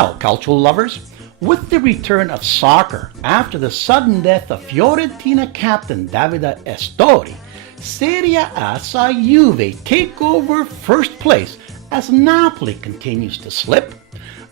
Well, cultural lovers, with the return of soccer after the sudden death of Fiorentina captain Davide Astori, Serie A saw Juve take over first place as Napoli continues to slip.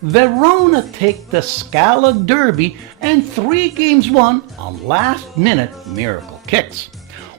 Verona take the Scala Derby and 3 games won on last-minute miracle kicks.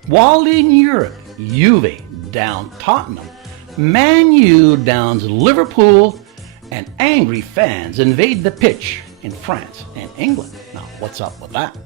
While in Europe, Juve down Tottenham, Man U downs Liverpool, and angry fans invade the pitch in France and England. Now, what's up with that?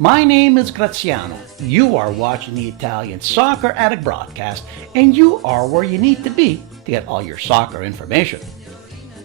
My name is Graziano. You are watching the Italian Soccer Addict broadcast, and you are where you need to be to get all your soccer information.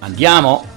Andiamo!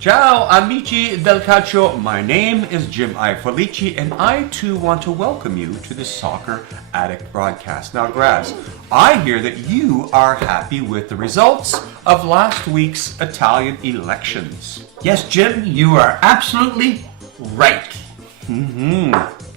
Ciao amici del calcio, my name is Jim Felici and I too want to welcome you to the Soccer Addict broadcast. Now Graz, I hear that you are happy with the results of last week's Italian elections. Yes, Jim, you are absolutely right.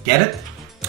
Get it?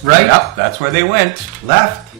Right? Yep, that's where they went. Left.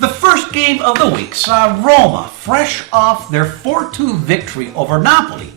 The first game of the week saw Roma, fresh off their 4-2 victory over Napoli,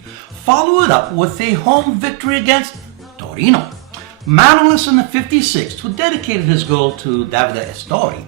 follow it up with a home victory against Torino. Manolas in the 56th, who dedicated his goal to Davide Astori.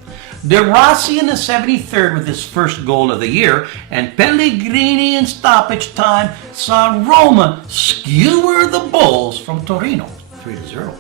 De Rossi in the 73rd with his first goal of the year, and Pellegrini in stoppage time saw Roma skewer the Bulls from Torino 3-0.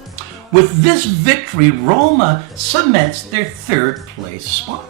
With this victory, Roma cements their third place spot.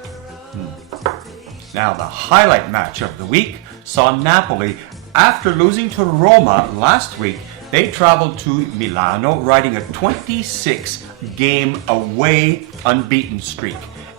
Now the highlight match of the week saw Napoli, after losing to Roma last week, they traveled to Milano riding a 26-game away unbeaten streak,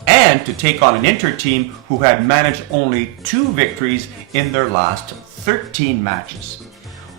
and to take on an Inter team who had managed only 2 victories in their last 13 matches.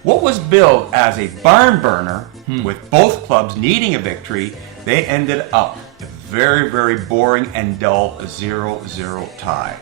What was billed as a barn burner, with both clubs needing a victory, they ended up a very, very boring and dull 0-0 tie.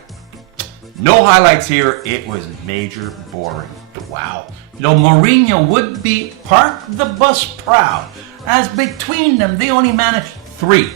No highlights here, it was major boring. Wow. You know, Mourinho would be park the bus proud, as between them they only managed 3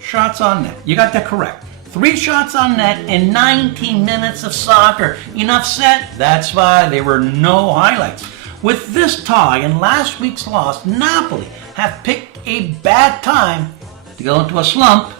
shots on net. You got that correct. 3 shots on net in 19 minutes of soccer. Enough said. That's why there were no highlights. With this tie and last week's loss, Napoli have picked a bad time to go into a slump.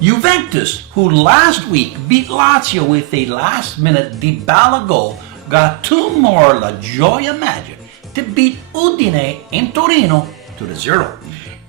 Juventus, who last week beat Lazio with a last-minute Dybala goal, got 2 more La Gioia Magic to beat Udine in Torino 2-0.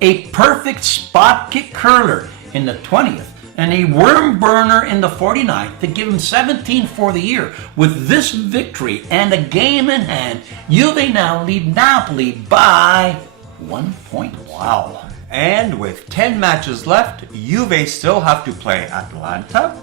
A perfect spot kick curler in the 20th and a worm burner in the 49th to give him 17 for the year. With this victory and a game in hand, Juve now lead Napoli by 1 point. Wow. And with 10 matches left, Juve still have to play Atalanta,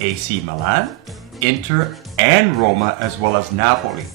AC Milan, Inter, and Roma, as well as Napoli.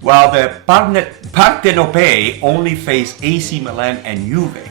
While the Partenopei only face AC Milan and Juve.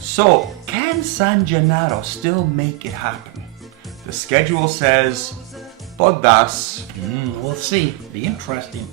So, can San Gennaro still make it happen? The schedule says, Poddas. We'll see. Be interesting.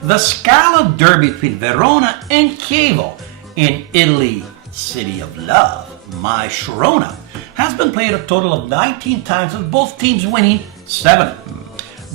The Scala Derby between Verona and Chievo in Italy, city of love, my Sharona, has been played a total of 19 times, with both teams winning 7.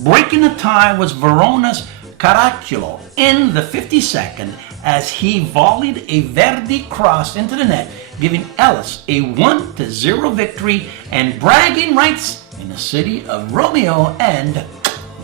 Breaking the tie was Verona's Caracciolo in the 52nd as he volleyed a Verdi cross into the net, giving Ellis a 1-0 victory and bragging rights in the city of Romeo and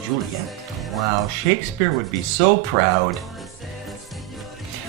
Juliet. Wow, Shakespeare would be so proud.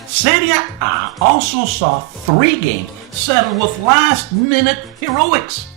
Serie A also saw 3 games settled with last-minute heroics.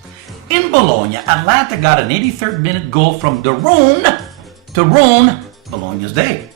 In Bologna, Atlanta got an 83rd minute goal from De Roon to ruin Bologna's day.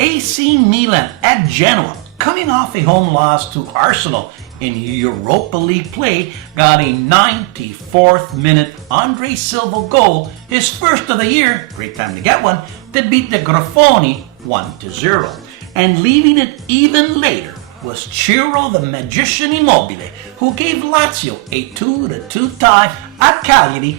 AC Milan at Genoa, coming off a home loss to Arsenal in Europa League play, got a 94th minute Andre Silva goal, his first of the year, great time to get one, to beat the Grifoni 1-0. And leaving it even later was Ciro the Magician Immobile, who gave Lazio a 2-2 tie at Cagliari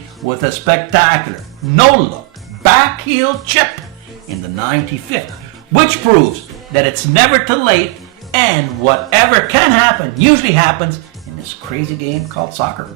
with a spectacular no-look back-heel chip in the 95th, which proves that it's never too late and whatever can happen usually happens in the this crazy game called soccer.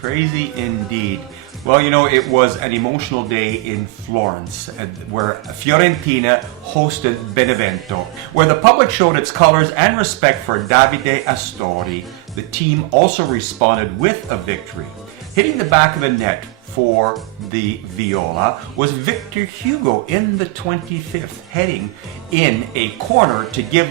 Crazy indeed. Well, it was an emotional day in Florence where Fiorentina hosted Benevento, where the public showed its colors and respect for Davide Astori. The team also responded with a victory. Hitting the back of the net for the Viola was Victor Hugo in the 25th, heading in a corner to give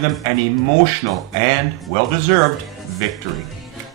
them an emotional and well-deserved victory.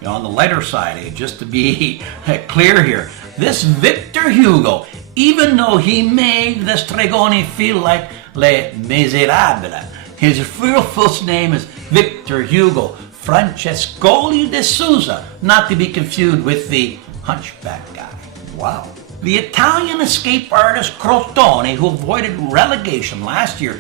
On the lighter side, just to be clear here, this Victor Hugo, even though he made the Stregoni feel like Les Miserables, his real first name is Victor Hugo Francescoli de Souza, not to be confused with the hunchback guy. Wow. The Italian escape artist Crotone, who avoided relegation last year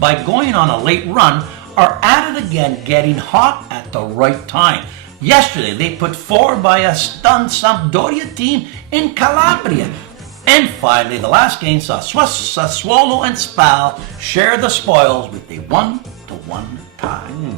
by going on a late run, are at it again, getting hot at the right time. Yesterday, they put forward by a stunned Sampdoria team in Calabria. And finally, the last game saw Sassuolo and Spal share the spoils with a 1-1 tie.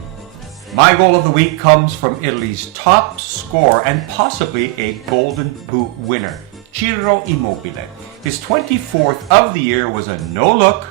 My goal of the week comes from Italy's top scorer and possibly a Golden Boot winner, Ciro Immobile. His 24th of the year was a no-look,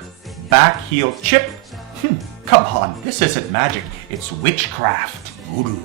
back heel chip. Come on, this isn't magic, it's witchcraft. Voodoo.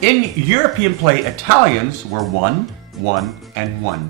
In European play, Italians were 1-1-1.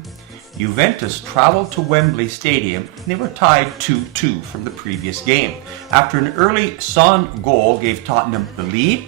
Juventus traveled to Wembley Stadium and they were tied 2-2 from the previous game. After an early Son goal gave Tottenham the lead,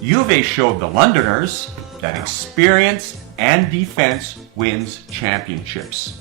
Juve showed the Londoners that experience and defense wins championships.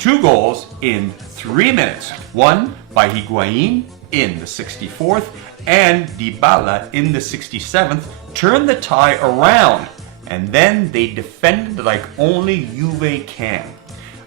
2 goals in 3 minutes, one by Higuain in the 64th and Dybala in the 67th, turned the tie around, and then they defended like only Juve can,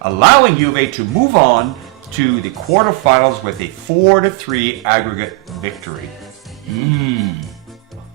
allowing Juve to move on to the quarterfinals with a 4-3 aggregate victory.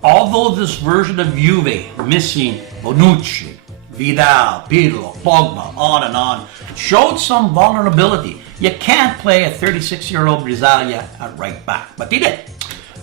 Although this version of Juve, missing Bonucci, Vidal, Pirlo, Pogba, on and on, showed some vulnerability. You can't play a 36-year-old Brizaglia at right back, but they did.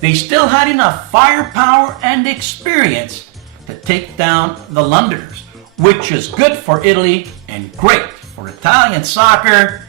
They still had enough firepower and experience to take down the Londoners, which is good for Italy and great for Italian soccer,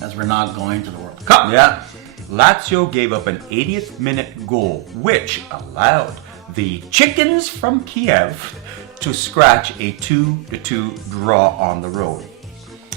as we're not going to the World Cup. Yeah, Lazio gave up an 80th minute goal, which allowed the Chickens from Kiev to scratch a 2-2 draw on the road.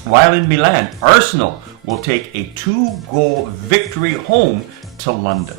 While in Milan, Arsenal will take a 2-goal victory home to London.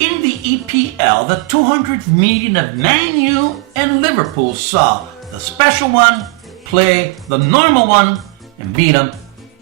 In the EPL, the 200th meeting of Man U and Liverpool saw the special one play the normal one and beat them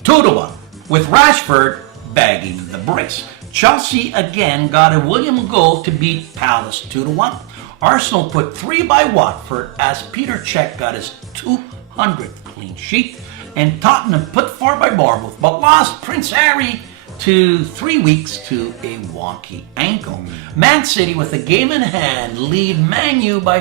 2-1, with Rashford bagging the brace. Chelsea again got a William goal to beat Palace 2-1. Arsenal put 3 by Watford as Peter Cech got his 200th clean sheet, and Tottenham put 4 by Bournemouth, but lost Prince Harry to 3 weeks to a wonky ankle. Man City, with a game in hand, lead Man U by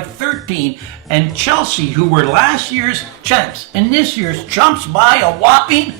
13, and Chelsea, who were last year's champs and this year's chumps, by a whopping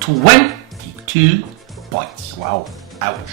22 points. Wow. Ouch.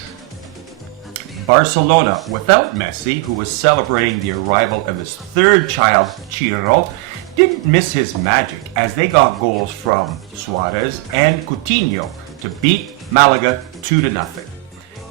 Barcelona, without Messi, who was celebrating the arrival of his 3rd child, Ciro, didn't miss his magic as they got goals from Suarez and Coutinho to beat Malaga 2-0.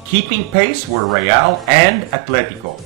Keeping pace were Real and Atletico.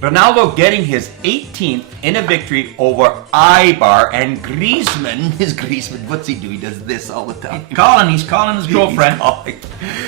Ronaldo getting his 18th in a victory over Eibar, and Griezmann, what's he do? He does this all the time. He's calling his girlfriend.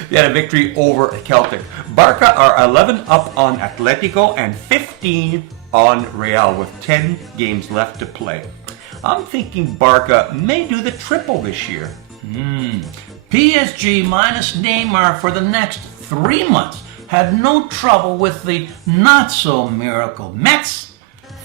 He had a victory over Celtic. Barca are 11 up on Atletico and 15 on Real with 10 games left to play. I'm thinking Barca may do the triple this year. PSG minus Neymar for the next 3 months had no trouble with the not-so-miracle Mets,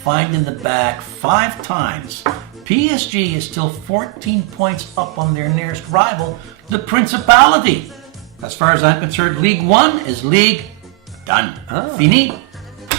finding the bag 5 times. PSG is still 14 points up on their nearest rival, the Principality. As far as I'm concerned, League One is league done. Fini.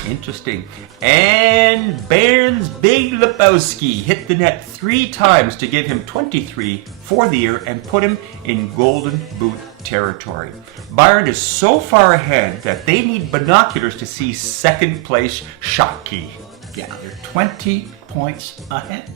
Interesting. And Bayern's Big Lebowski hit the net 3 times to give him 23 for the year and put him in Golden Boot territory. Bayern is so far ahead that they need binoculars to see second place Schalke. Yeah, they're 20 points ahead.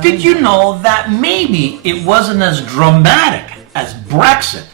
Did you know that maybe it wasn't as dramatic as Brexit,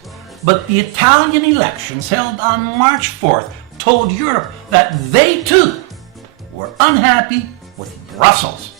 but the Italian elections held on March 4th told Europe that they too were unhappy with Brussels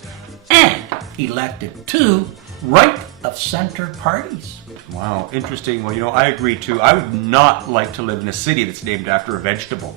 and elected 2 right-of-center parties? Wow, interesting. Well, you know, I agree too. I would not like to live in a city that's named after a vegetable.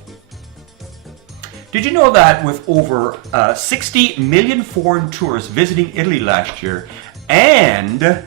Did you know that with over 60 million foreign tourists visiting Italy last year, and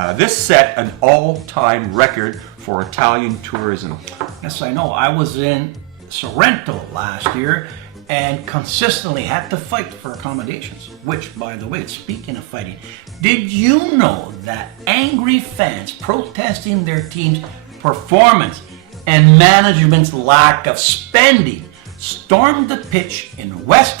this set an all-time record for Italian tourism? Yes, I know. I was in Sorrento last year and consistently had to fight for accommodations. Which, by the way, speaking of fighting, did you know that angry fans protesting their team's performance and management's lack of spending stormed the pitch in West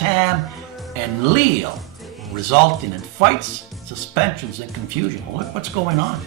Ham and Lille, resulting in fights, suspensions, and confusion? Well, look what's going on.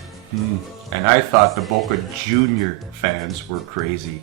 And I thought the Boca Junior fans were crazy.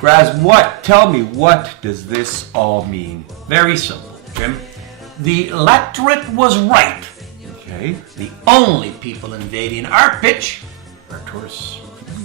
Graz, tell me, what does this all mean? Very simple, Jim. The electorate was right. Okay. The only people invading our pitch are tourists.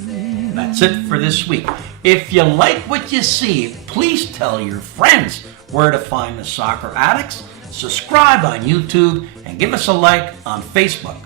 That's it for this week. If you like what you see, please tell your friends where to find the Soccer Addicts. Subscribe on YouTube and give us a like on Facebook.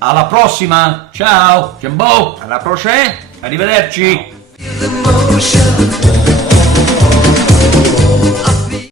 Alla prossima! Ciao! Jimbo! Alla prochaine! Arrivederci! Feel the motion.